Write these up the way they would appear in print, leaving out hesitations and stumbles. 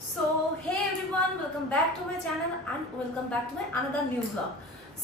So hey everyone, welcome back to my channel and welcome back to my another new vlog.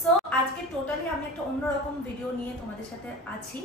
So আজকে totally আমি একটা অন্যরকম video নিয়ে তোমাদের সাথে আছি।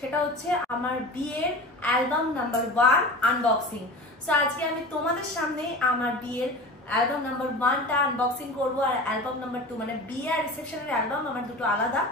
সেটা হচ্ছে আমার বিয়ের অ্যালবাম নাম্বার 1 আনবক্সিং। সো আজকে আমি তোমাদের সামনে আমার বিয়ের অ্যালবাম নাম্বার 1টা আনবক্সিং করব আর অ্যালবাম নাম্বার 2 মানে বিয়ে আর রিসেপশনের অ্যালবাম আমার দুটো আলাদা।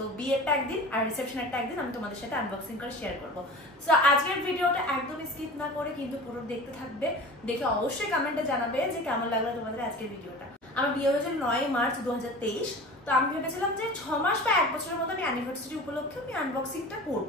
তো বিয়েরটা একদিন আর রিসেপশনেরটা একদিন আমি তোমাদের সাথে আনবক্সিং করে শেয়ার করব। সো আজকের ভিডিওটা একদমই স্কিপ না করে কিন্তু পুরো দেখতে থাকবে, দেখে অবশ্যই কমেন্টে জানাবে যে কেমন লাগলো তোমাদের আজকের ভিডিওটা। আমার বিয়ে হয়েছিল 9 মার্চ 2023। তো আমি ভেবেছিলাম যে 6 মাস বা 1 বছরের মতো আমি অ্যানিভার্সারি উপলক্ষে আমি আনবক্সিংটা করব।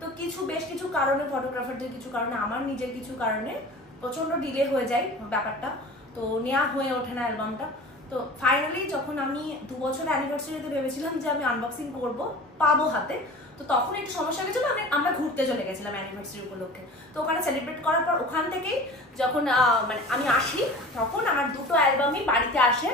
তো বেশ কিছু কারণে, ফটোগ্রাফারদের কিছু কারণে, আমার নিজের কিছু কারণে প্রচন্ড ডিলে হয়ে যায় ব্যাপারটা, তো নেওয়া হয়ে ওঠে না অ্যালবামটা। তো ফাইনালি যখন আমি 2 বছর অ্যানিভার্সারিতে ভেবেছিলাম যে আমি আনবক্সিং করব, পাবো হাতে, তো তখন একটু সমস্যা হয়েছিল। আমরা ঘুরতে চলে গেছিলাম অ্যানিভার্সারি উপলক্ষে। তো ওখানে সেলিব্রেট করার পর ওখান থেকেই যখন মানে আমি আসি তখন আমার দুটো অ্যালবামই বাড়িতে আসে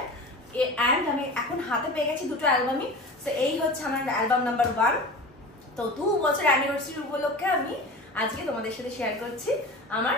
অ্যান্ড আমি এখন হাতে পেয়ে গেছি দুটো অ্যালবামই। তো এই হচ্ছে আমার অ্যালবাম নাম্বার 1। তো 2 বছর অ্যানিভার্সারি উপলক্ষে আমি আজকে তোমাদের সাথে শেয়ার করছি আমার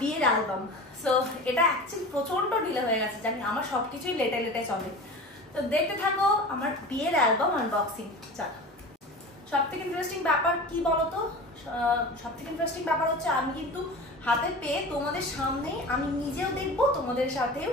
বিয়ের অ্যালবাম। সো এটা অ্যাকচুয়ালি প্রচন্ড ডিলে হয়ে গেছে, জানি আমার সবকিছুই লেটে চলে। তো দেখতে থাকো আমার বিয়ের অ্যালবাম আনবক্সিং। চলো, সবথেকে ইন্টারেস্টিং ব্যাপার কি বলতো, সবথেকে ইন্টারেস্টিং ব্যাপার হচ্ছে আমি কিন্তু হাতে পেয়ে তোমাদের সামনেই আমি নিজেও দেখবো, তোমাদের সাথেও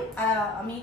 আমি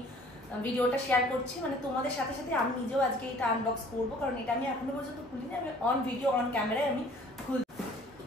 ভিডিওটা শেয়ার করছি, মানে তোমাদের সাথে সাথে আমি নিজেও আজকে এটা আনবক্স করবো, কারণ এটা আমি এখনো পর্যন্ত খুলিনি। আমি অন ভিডিও অন ক্যামেরায় আমি খুলছি।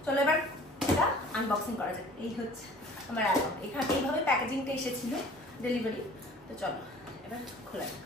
চলো এবার এটা আনবক্সিং করা যাক। এই হচ্ছে আমার অ্যালবাম, এখানে এইভাবে প্যাকেজিংটা এসেছিল ডেলিভারি। তো চলো এবার খোলা যাক।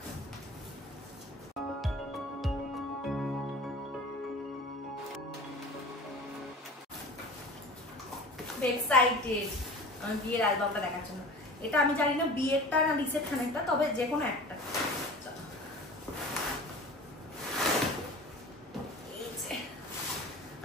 এক্সাইটেড আমার বিয়ের অ্যালবামটা দেখার জন্য। এটা আমি জানি না বিয়েরটা না রিসেপশনেরটা, তবে যে কোনো একটা।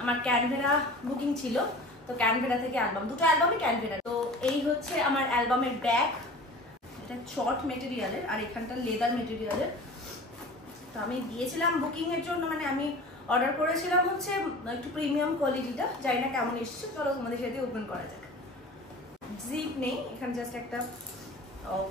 আমার ক্যানভেরা বুকিং ছিল, তো ক্যানভেরা থেকে অ্যালবাম, দুটো অ্যালবামই ক্যানভেরা। তো এই হচ্ছে আমার অ্যালবামের ব্যাগ, এটা চট মেটেরিয়ালের আর এখানটা লেদার মেটেরিয়ালের। তো আমি দিয়েছিলাম বুকিং এর জন্য, মানে আমি অর্ডার করেছিলাম হচ্ছে একটু প্রিমিয়াম কোয়ালিটিটা, জানি না কেমন এসেছে। চলো তোমাদের সাথে ওপেন করা যাক। জিপ নেই, এখানে জাস্ট একটা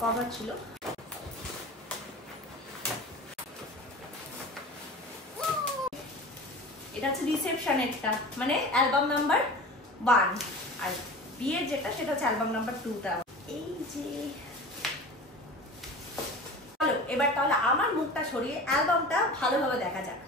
কভার ছিল। এটা হচ্ছে রিসেপশনেরটা, মানে অ্যালবাম নাম্বার 1, আর বিয়ের যেটা সেটা হচ্ছে অ্যালবাম নাম্বার 2টা। এই যে চলো এবার তাহলে আমার মুখটা সরিয়ে অ্যালবামটা ভালোভাবে দেখা যাক।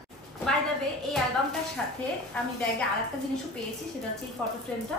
বাই দ্য ওয়ে, এই অ্যালবামটার সাথে আমি ব্যাগে আর একটা জিনিসও পেয়েছি, সেটা হচ্ছে এই ফটো ফ্রেমটা।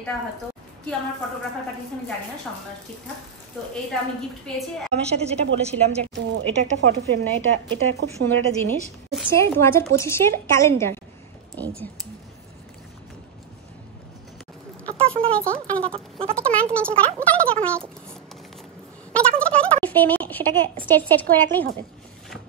এটা হয়তো কি আমার ফটোগ্রাফার পাঠিয়েছে আমি জানি না, সব ঠিকঠাক। তো এইটা আমি গিফট পেয়েছি। আমার সাথে যেটা বলেছিলাম যে তো এটা একটা ফটো ফ্রেম না, এটা খুব সুন্দর একটা জিনিস হচ্ছে 2025-এর ক্যালেন্ডার। এই যে এত সুন্দর হয়েছে ক্যালেন্ডারটা, প্রত্যেকটা মান্থ মেনশন করা, ক্যালেন্ডার যেরকম হয় আর কি, মানে যখন যেটা প্রয়োজন তখন ফ্রেমে সেটাকে সেট করে রাখলেই হবে।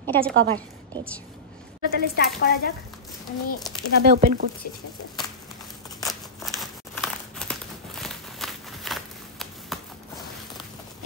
এটা হচ্ছে কভার পেজ। তাহলে স্টার্ট করা যাক। আমি এভাবে ওপেন করছি, ঠিক আছে?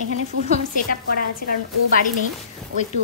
এখানে ফুল সেট আপ করা আছে, কারণ ও বাড়ি নেই, ও একটু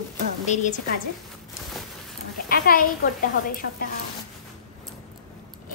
বেরিয়েছে কাজে, আমাকে একাই করতে হবে সবটা।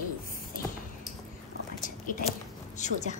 এই আচ্ছা, এটাই সোজা।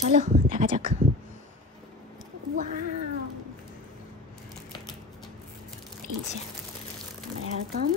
চলো দেখা যাক। ওয়াও, এই যে অ্যালবাম।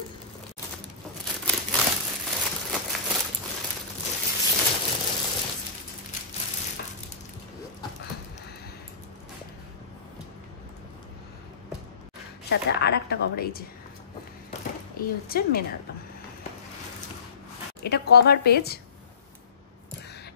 সাথে আর একটা কভার, এই যে এই হচ্ছে মেন অ্যালবাম। এটা কভার পেজ,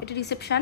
এটা রিসেপশন,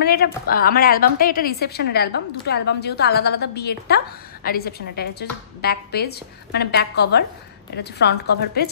মানে এটা আমার অ্যালবামটা, এটা রিসেপশনের অ্যালবাম। দুটো অ্যালবাম যেহেতু আলাদা আলাদা, বিয়েরটা আর রিসেপশনেরটা। এটা হচ্ছে ব্যাক পেজ, মানে ব্যাক কভার। এটা হচ্ছে ফ্রন্ট কভার পেজ।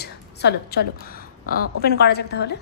চলো ওপেন করা যাক তাহলে।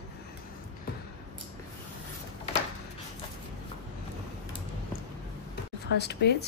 ফার্স্ট পেজ,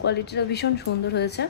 কোয়ালিটিটা ভীষণ সুন্দর হয়েছে,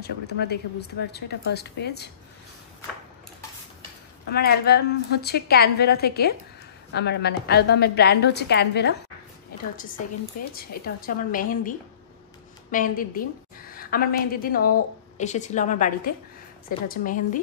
আশা করি তোমরা দেখে বুঝতে পারছো। এটা ফার্স্ট পেজ। আমার অ্যালবাম হচ্ছে ক্যানভেরা থেকে, আমার মানে অ্যালবামের ব্র্যান্ড হচ্ছে ক্যানভেরা। এটা হচ্ছে সেকেন্ড পেজ। এটা হচ্ছে আমার মেহেন্দির দিন। আমার মেহেন্দির দিন ও এসেছিল আমার বাড়িতে, সেটা হচ্ছে মেহেন্দি।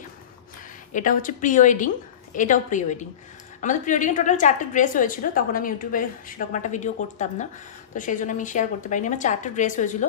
এটা হচ্ছে প্রি ওয়েডিং, এটাও প্রি ওয়েডিং। আমাদের প্রি ওয়েডিংয়ে টোটাল 4টে ড্রেস হয়েছিল, তখন আমি ইউটিউবে সেরকম একটা ভিডিও করতাম না, তো সেই জন্য আমি শেয়ার করতে পারিনি। আমার 4টে ড্রেস হয়েছিল,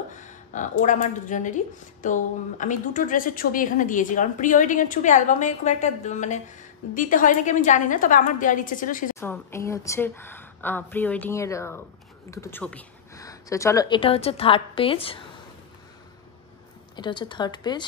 ওর আমার দুজনেরই। তো আমি 2টো ড্রেসের ছবি এখানে দিয়েছি, কারণ প্রি ওয়েডিংয়ের ছবি অ্যালবামে খুব একটা মানে দিতে হয় নাকি আমি জানি না, তবে আমার দেওয়ার ইচ্ছে ছিল। এই হচ্ছে প্রি ওয়েডিংয়ের 2টো ছবি। তো চলো, এটা হচ্ছে 3rd পেজ, এটা হচ্ছে 3rd পেজ।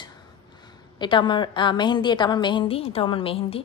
এটা আমার মেহেন্দি, এটা আমার মেহেন্দি, এটা আমার মেহেন্দি।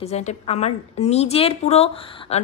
ডিজাইনটা আমার নিজের পুরো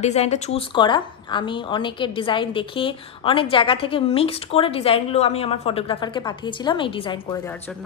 ডিজাইনটা চুজ করা। আমি অনেকের ডিজাইন দেখে অনেক জায়গা থেকে মিক্সড করে ডিজাইনগুলো আমি আমার ফটোগ্রাফারকে পাঠিয়েছিলাম এই ডিজাইন করে দেওয়ার জন্য।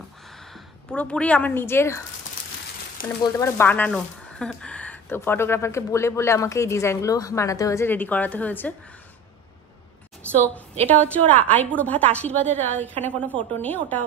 পুরোপুরি আমার নিজের মানে বলতে পারো বানানো। তো ফটোগ্রাফারকে বলে বলে আমাকে এই ডিজাইনগুলো বানাতে হয়েছে, রেডি করাতে হয়েছে। সো এটা হচ্ছে ওর আইবুড়ো ভাত। আশীর্বাদের এখানে কোনো ফটো নেই, ওটা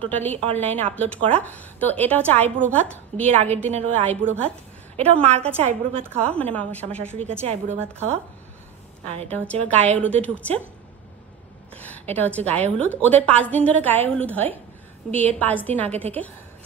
টোটালি অনলাইনে আপলোড করা। তো এটা হচ্ছে আইবুড়ো ভাত, বিয়ের আগের দিনের ওই আইবুড়ো ভাত। এটা মার কাছে আইবুড়ো ভাত খাওয়া, মানে আমার শাশুড়ির কাছে আইবুড়ো ভাত খাওয়া। আর এটা হচ্ছে এবার গায়ে হলুদে ঢুকছে। এটা হচ্ছে গায়ে হলুদ, ওদের 5 দিন ধরে গায়ে হলুদ হয়, বিয়ের 5 দিন আগে থেকে।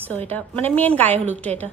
সো এটা মানে মেন গায়ে হলুদটা, এটা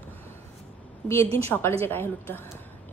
বিয়ের দিন সকালে যে গায়ে হলুদটা।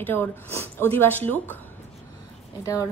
এটা ওর অধিবাস লুক, এটা ওর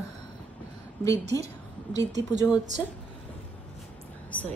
বৃদ্ধি পুজো হচ্ছে। সো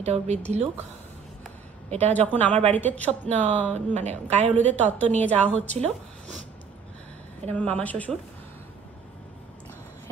এটা ওর বৃদ্ধি লুক। এটা যখন আমার বাড়িতে সব মানে গায়ে হলুদের তত্ত্ব নিয়ে যাওয়া হচ্ছিল। এটা আমার মামা শ্বশুর।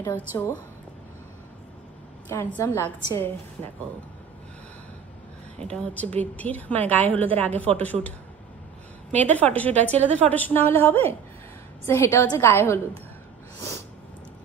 এটা হচ্ছে ও, হ্যান্ডসাম লাগছে দেখো। এটা হচ্ছে বৃদ্ধির মানে গায়ে হলুদের আগে ফটোশ্যুট, মেয়েদের ফটোশ্যুট হয়, ছেলেদের ফটোশ্যুট না হলে হবে। সো এটা হচ্ছে গায়ে হলুদ।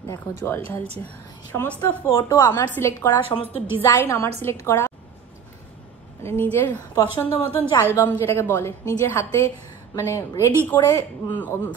দেখো জল ঢালছে। সমস্ত ফটো আমার সিলেক্ট করা, সমস্ত ডিজাইন আমার সিলেক্ট করা, মানে নিজের পছন্দ মতন যে অ্যালবাম যেটাকে বলে, নিজের হাতে মানে রেডি করে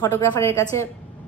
ফটোগ্রাফারের কাছে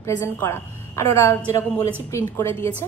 প্রেজেন্ট করা। আর ওরা যেরকম বলেছি প্রিন্ট করে দিয়েছে।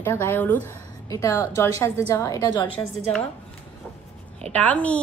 এটা গায়ে হলুদ, এটা জল সাজতে যাওয়া, এটা জল সাজতে যাওয়া। এটা আমি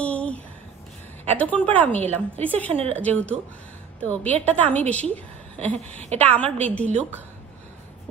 এতক্ষণ পর আমি এলাম রিসেপশনের যেহেতু, তো বিয়েরটাতে আমি বেশি। এটা আমার বৃদ্ধি লুক,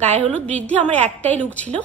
গায়ে হলুদ বৃদ্ধি আমার একটাই লুক ছিল।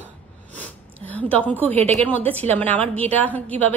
তখন খুব হেডেকের মধ্যে ছিলাম, মানে আমার বিয়েটা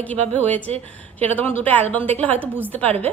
কিভাবে হয়েছে সেটা তোমার 2টো অ্যালবাম দেখলে হয়তো বুঝতে পারবে,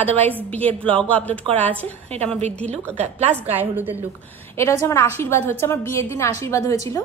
আদারওয়াইজ বিয়ের ব্লগও আপলোড করা আছে। এটা আমার বৃদ্ধি লুক প্লাস গায়ে হলুদের লুক। এটা হচ্ছে আমার আশীর্বাদ হচ্ছে, আমার বিয়ের দিনে আশীর্বাদ হয়েছিল,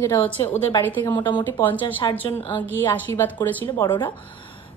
যেটা হচ্ছে ওদের বাড়ি থেকে মোটামুটি 50-60 জন গিয়ে আশীর্বাদ করেছিল বড়রা।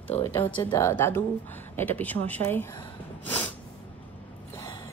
তো এটা হচ্ছে দাদু, এটা পিসমশাই,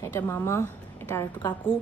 এটা মামা, এটা আর একটু কাকু,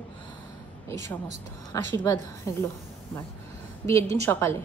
এই সমস্ত আশীর্বাদ। এগুলো আমার বিয়ের দিন সকালে,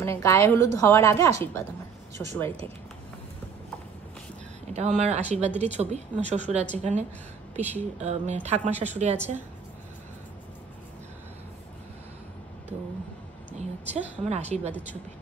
মানে গায়ে হলুদ হওয়ার আগে আশীর্বাদ আমার শ্বশুরবাড়ি থেকে। এটাও আমার আশীর্বাদেরই ছবি। আমার শ্বশুর আছে এখানে, পিসি ঠাকমা শাশুড়ি আছে। তো এই হচ্ছে আমার আশীর্বাদের ছবি।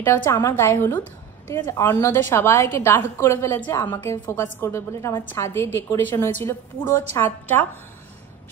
এটা হচ্ছে আমার গায়ে হলুদ, ঠিক আছে। অন্যদের সবাইকে ডার্ক করে ফেলেছে, আমাকে ফোকাস করবে বলে এটা আমার ছাদে ডেকোরেশন হয়েছিল, পুরো ছাদটা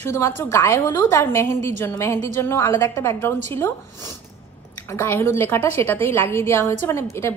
শুধুমাত্র গায়ে হলুদ আর মেহেন্দির জন্য। মেহেন্দির জন্য আলাদা একটা ব্যাকগ্রাউন্ড ছিল, গায়ে হলুদ লেখাটা সেটাতেই লাগিয়ে দেওয়া হয়েছে। মানে এটা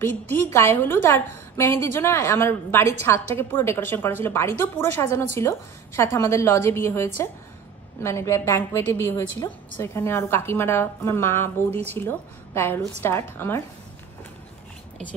বৃদ্ধি, গায়ে হলুদ আর মেহেন্দির জন্য আমার বাড়ির ছাদটাকে পুরো ডেকোরেশন করা ছিল। বাড়িতেও পুরো সাজানো ছিল, সাথে আমাদের লজে বিয়ে হয়েছে, মানে ব্যাঙ্কওয়েটে বিয়ে হয়েছিল। সো এখানে আরও কাকিমারা, আমার মা বৌদি ছিল। গায়ে হলুদ স্টার্ট আমার। এসে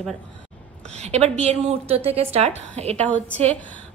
এবার বিয়ের মুহূর্ত থেকে স্টার্ট। এটা হচ্ছে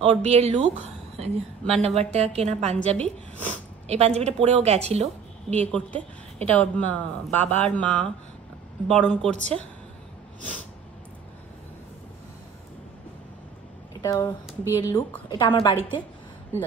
ওর বিয়ের লুক, মান্নাবার টাকা কেনা পাঞ্জাবি। এই পাঞ্জাবিটা পরেও গেছিল বিয়ে করতে। এটা ওর বাবা আর মা বরণ করছে। এটা ওর বিয়ের লুক। এটা আমার বাড়িতে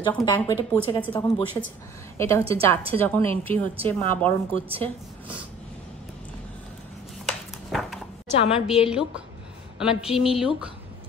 যখন ব্যাঙ্কওয়েটে পৌঁছে গেছে তখন বসেছে। এটা হচ্ছে যাচ্ছে যখন এন্ট্রি হচ্ছে, মা বরণ করছে। আমার বিয়ের লুক, আমার ড্রিমি লুক।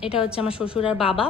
এটা হচ্ছে আমার শ্বশুর আর বাবা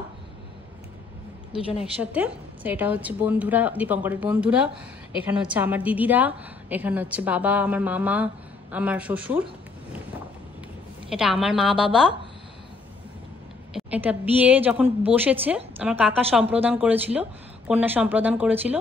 দুজন একসাথে। এটা হচ্ছে বন্ধুরা, দীপঙ্করের বন্ধুরা। এখানে হচ্ছে আমার দিদিরা, এখানে হচ্ছে বাবা, আমার মামা, আমার শ্বশুর। এটা আমার মা বাবা। এটা বিয়ে যখন বসেছে আমার কাকা সম্প্রদান করেছিল, কন্যা সম্প্রদান করেছিল।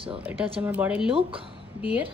সো এটা হচ্ছে আমার বরের লুক বিয়ের।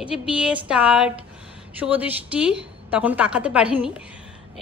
এই যে বিয়ে স্টার্ট, শুভদৃষ্টি, তখন তাকাতে পারিনি।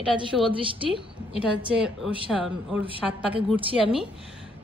এটা হচ্ছে শুভদৃষ্টি। এটা হচ্ছে ওর 7 পাকে ঘুরছি আমি।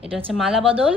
এটা হচ্ছে মালা বদল।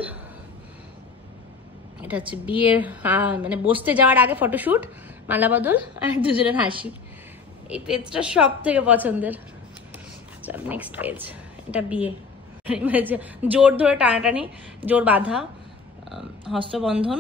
এটা হচ্ছে বিয়ের মানে বসতে যাওয়ার আগে ফটোশ্যুট, মালা বদল আর দুজনের হাসি। এই পেজটা সব থেকে পছন্দের। চল নেক্সট পেজ, এটা বিয়ে, জোর ধরে টানাটানি, জোর বাঁধা, হস্তবন্ধন,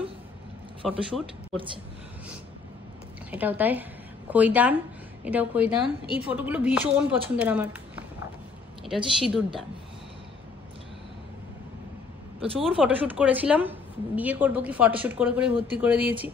ফটোশ্যুট করছে, এটাও তাই। খৈদান, এটাও খৈদান। এই ফটোগুলো ভীষণ পছন্দের আমার। এটা হচ্ছে সিঁদুর দান। প্রচুর ফটোশ্যুট করেছিলাম, বিয়ে করবো কি ফটোশ্যুট করে করে ভর্তি করে দিয়েছি।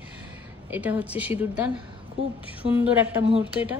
এটা হচ্ছে সিঁদুর দান, খুব সুন্দর একটা মুহূর্ত। এটা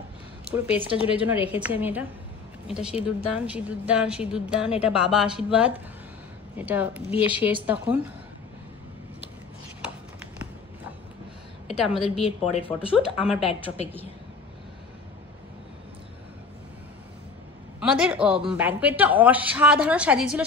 পুরো পেজটা জুড়ে জন্য রেখেছি আমি। এটা সিঁদুর দান, সিঁদুর দান, সিঁদুর দান। এটা বাবা আশীর্বাদ, এটা বিয়ে শেষ তখন। এটা আমাদের বিয়ের পরের ফটোশ্যুট, আমার ব্যাকড্রপে গিয়ে। আমাদের ব্যাঙ্কোয়েটটা অসাধারণ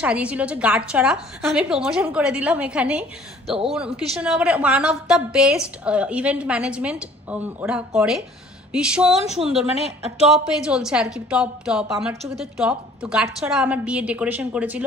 সাজিয়েছিল হচ্ছে গাঁটছড়া। আমি প্রমোশন করে দিলাম এখানেই। তো ও কৃষ্ণনগরে one of the best event management ওরা করে, ভীষণ সুন্দর, মানে টপে চলছে আর কি, টপ আমার চোখে তো টপ। তো গাঁটছড়া আমার বিয়ের ডেকোরেশন করেছিল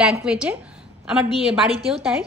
ব্যাঙ্কোয়েটে, আমার বিয়ে বাড়িতেও তাই।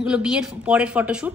এগুলো বিয়ের পরের ফটোশ্যুট,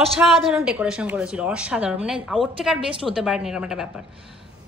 অসাধারণ ডেকোরেশন করেছিল, অসাধারণ, মানে ওর থেকে আর বেস্ট হতে পারেনি এরকম একটা ব্যাপার।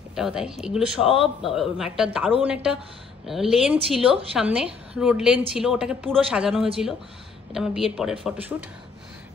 এটাও তাই। এগুলো সব একটা দারুণ একটা লেন ছিল সামনে, রোড লেন ছিল, ওটাকে পুরো সাজানো হয়েছিল। এটা আমার বিয়ের পরের ফটোশ্যুট।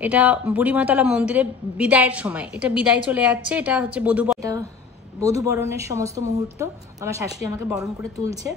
এটা বুড়িমাতলা মন্দিরে বিদায়ের সময়, এটা বিদায় চলে যাচ্ছে। এটা হচ্ছে বধূ বরণের সমস্ত মুহূর্ত। আমার শাশুড়ি আমাকে বরণ করে তুলছে,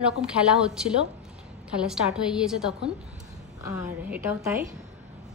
এরকম খেলা হচ্ছিল, খেলা স্টার্ট হয়ে গিয়েছে তখন। আর এটাও তাই,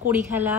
কড়ি খেলা,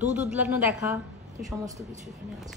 দুধ উদলানো দেখা, তো সমস্ত কিছু এখানে আছে।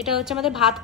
এটা হচ্ছে আমাদের ভাত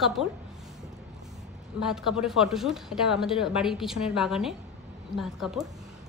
কাপড়ের ফটোশ্যুট। এটা আমাদের বাড়ির পিছনের বাগানে ভাত কাপড়।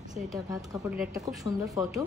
তো এটা ভাত কাপড়ের একটা খুব সুন্দর ফটো।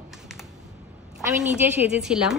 আমি নিজে সেজেছিলাম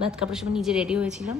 ভাত কাপড়ের সময়, নিজে রেডি হয়েছিলাম।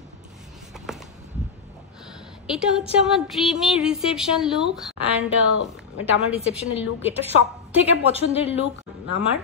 এটা হচ্ছে আমার ড্রিমি রিসেপশন লুক, অ্যান্ড এটা আমার রিসেপশনের লুক। এটা সব থেকে পছন্দের লুক আমার।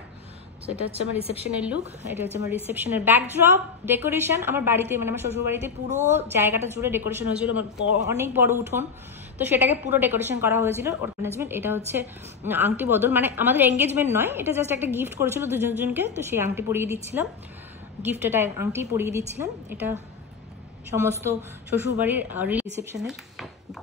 এটা হচ্ছে আমার রিসেপশনের লুক। এটা হচ্ছে আমার রিসেপশনের ব্যাকড্রপ ডেকোরেশন। আমার বাড়িতে, মানে আমার শ্বশুর বাড়িতে পুরো জায়গাটা জুড়ে ডেকোরেশন হয়েছিল, অনেক বড় উঠোন, তো সেটাকে পুরো ডেকোরেশন করা হয়েছিল ওর ম্যানেজমেন্ট। এটা হচ্ছে আংটি বদল, মানে আমাদের এঙ্গেজমেন্ট নয়, এটা জাস্ট একটা গিফট করেছিল দুজনকে, তো সেই আংটি পরিয়ে দিচ্ছিলাম, গিফটটা আংটি পরিয়ে দিচ্ছিলাম। এটা সমস্ত শ্বশুরবাড়ির রিসেপশনের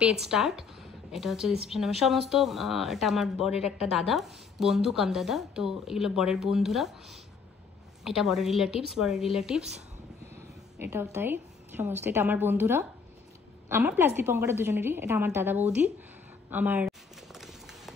পেজ স্টার্ট। এটা হচ্ছে রিসেপশন আমার সমস্ত, এটা আমার বরের একটা দাদা, বন্ধু কাম দাদা, তো এগুলো বরের বন্ধুরা, এটা বরের রিলেটিভস, এটাও তাই সমস্ত। এটা আমার বন্ধুরা, আমার প্লাস দীপঙ্করের দুজনেরই। এটা আমার দাদা বৌদি,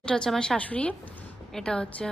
এটা হচ্ছে আমার শাশুড়ি, এটা হচ্ছে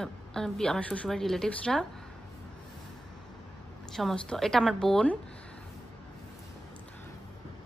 আমার শ্বশুরবাড়ির রিলেটিভসরা সমস্ত। এটা আমার বোন,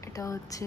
এটা হচ্ছে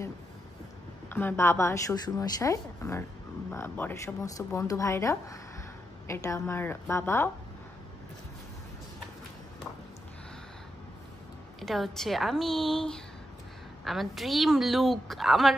আমার বাবা শ্বশুরমশাই, আমার বরের সমস্ত বন্ধু ভাইরা। এটা আমার বাবা, এটা হচ্ছে আমি, আমার ড্রিম লুক, আমার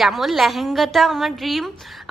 যেমন লেহেঙ্গাটা আমার ড্রিম,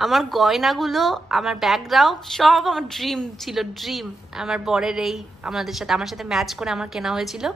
আমার গয়নাগুলো, আমার ব্যাকগ্রাউন্ড সব আমার ড্রিম ছিল, ড্রিম। আমার বরের এই আমার সাথে ম্যাচ করে আমার কেনা হয়েছিল,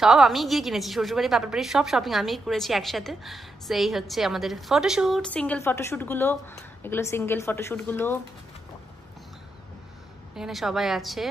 সব আমি গিয়ে কিনেছি, শ্বশুরবাড়ি বাবার বাড়ি সব শপিং আমি করেছি একসাথে। সেই হচ্ছে আমাদের ফটোশ্যুট, সিঙ্গেল ফটোশ্যুটগুলো, এগুলো সিঙ্গেল ফটোশ্যুটগুলো। এখানে সবাই আছে,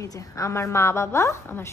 এই যে আমার মা বাবা, আমার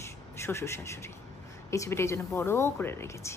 শ্বশুর শাশুড়ি। এই ছবিটা এই জন্য বড় করে রেখেছি।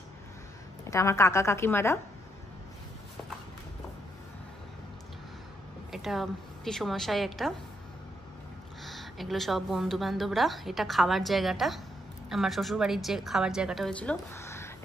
এটা আমার কাকা কাকিমারা, এটা পিসমশাই একটা, এগুলো সব বন্ধু বান্ধবরা। এটা খাবার জায়গাটা, আমার শ্বশুরবাড়ির যে খাবার জায়গাটা হয়েছিল,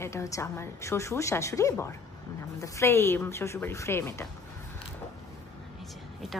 এটা হচ্ছে আমার শ্বশুর শাশুড়ি বর, মানে আমাদের ফ্রেম, শ্বশুরবাড়ির ফ্রেম। এটা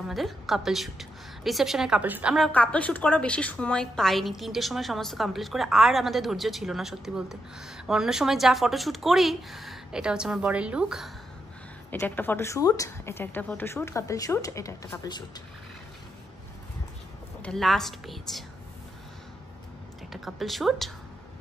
আমাদের কাপল শ্যুট, রিসেপশনের কাপল শ্যুট। আমরা কাপল শ্যুট করা বেশি সময় পাইনি, 3টের সময় সমস্ত কমপ্লিট করে, আর আমাদের ধৈর্য ছিল না সত্যি বলতে। অন্য সময় যা ফটোশ্যুট করি। এটা হচ্ছে আমার বরের লুক, এটা একটা ফটোশ্যুট, এটা একটা ফটোশ্যুট কাপল শ্যুট, এটা একটা কাপল শ্যুট। এটা লাস্ট পেজ, একটা কাপল শ্যুট,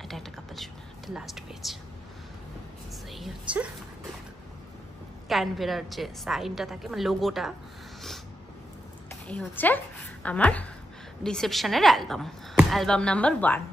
এটা একটা কাপল শ্যুট, এটা লাস্ট পেজ। এই হচ্ছে ক্যানভেরার যে সাইনটা থাকে, মানে লোগোটা। এই হচ্ছে আমার রিসেপশনের অ্যালবাম নাম্বার 1।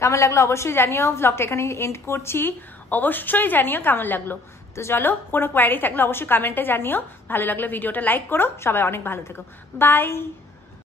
কেমন লাগলো অবশ্যই জানিও। ভ্লগটা এখানে এন্ড করছি, অবশ্যই জানিও কেমন লাগলো। তো চলো, কোনো কোয়ারি থাকলে অবশ্যই কমেন্টে জানিও। ভালো লাগলে ভিডিওটা লাইক করো। সবাই অনেক ভালো থেকো, বাই।